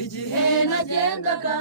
igihe nagendaga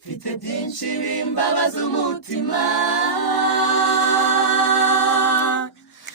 mfite byinshi bimbabaza umutima,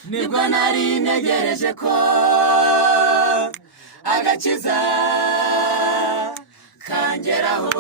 nibwo nari ntegereje ko agakiza kangeraho.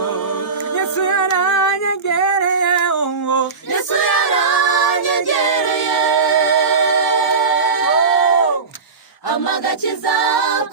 Yesu yaranyegereye, Yesu yaranyegereye, amagakiza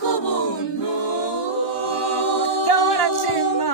ku buntu, nzahora nshima,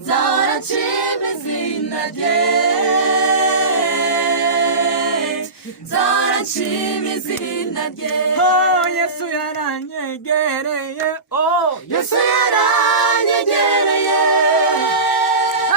nzahora nshima izina rye, nzahora nshima izina rye. Yesu yaranyegereye, Yesu yaranyegereye,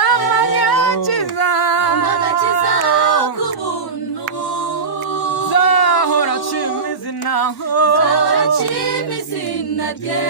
amagakiza ku buntu, nzahora nshima izina, nzahora nshima izina rye,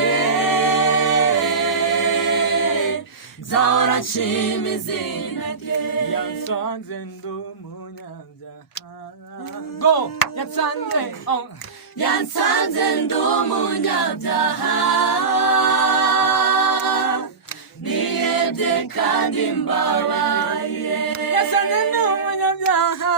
nzahora nshima izina rye. yansanze ndi umunyabyaha, go yansanze, yansanze ndi umunyabyaha, nihebye kandi mbabaye. yansanze ndi umunyabyaha,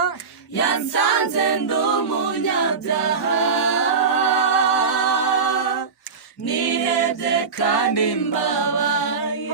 yansanze ndi umunyabyaha, nihebye kandi mbabaye.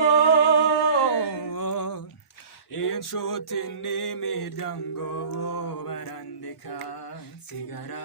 inshuti n'imiryango barandeka, nsigara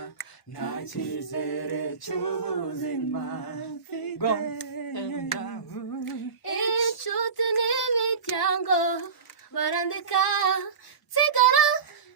nta cyizere cy'ubuzima. Go. inshuti n'imiryango barandeka, nsigara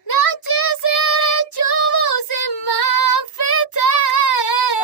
nta cyizere cy'ubuzima mfite.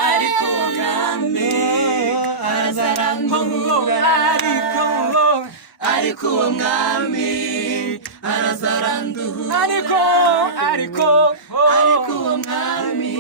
Ariko umwami arazaranduhura, ariko uwo mwami arazaranduhura, ariko uwo mwami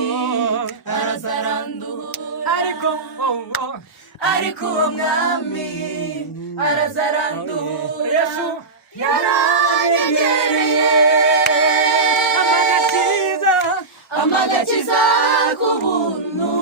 arazaranduhura, ariko uwo mwami arazaranduhura. Yesu yaranyegereye, amagakiza ku buntu,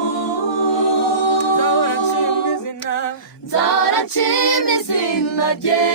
nzahora nshima izina, nzahora nshima izina rye,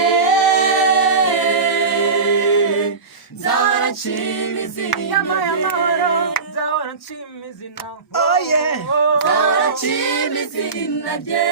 nzahora nshima izina yampaye rye, amahoro, nzahora nshima izina, nzahora nshima izina rye,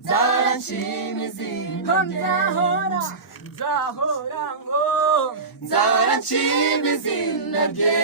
nzahora nshima izina rye, nzahora nshima izina rye,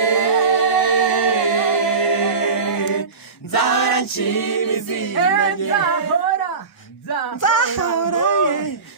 nzahora nshima izina rye,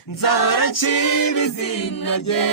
nzahora nshima izina rye,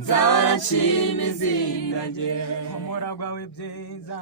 nzahora nshima izina rye. umuragwa w'ibyiza,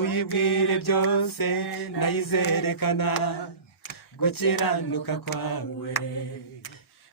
uyibwire byose ndayizerekana, gukiranuka kwawe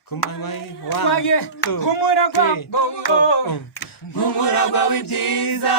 ku manywa nk'umuragwa w'ibyiza,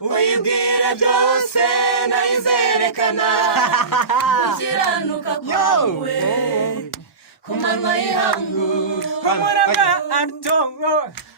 uyibwire byose ndayizerekana, gukiranuka kwawe ku manywa y'ihangu.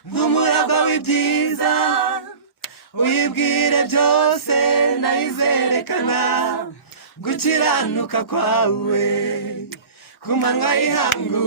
nk'umuragwa w'ibyiza, uyibwire byose ndayizerekana, gukiranuka kwawe ku manywa y'ihangu.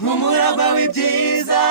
nk'umuragwa w'ibyiza,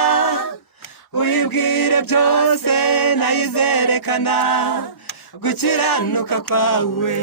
uyibwire byose ndayizerekana, gukiranuka kwawe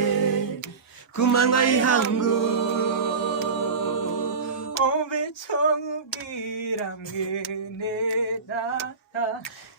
ku manywa y'ihangu. icyo nkubwira mwene data,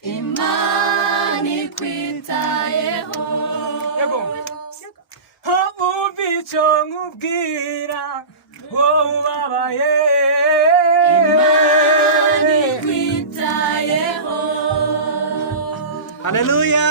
Imana ikwitayeho, umva icyo nkubwira wowe ubabaye, Imana ikwitayeho. Haleluya.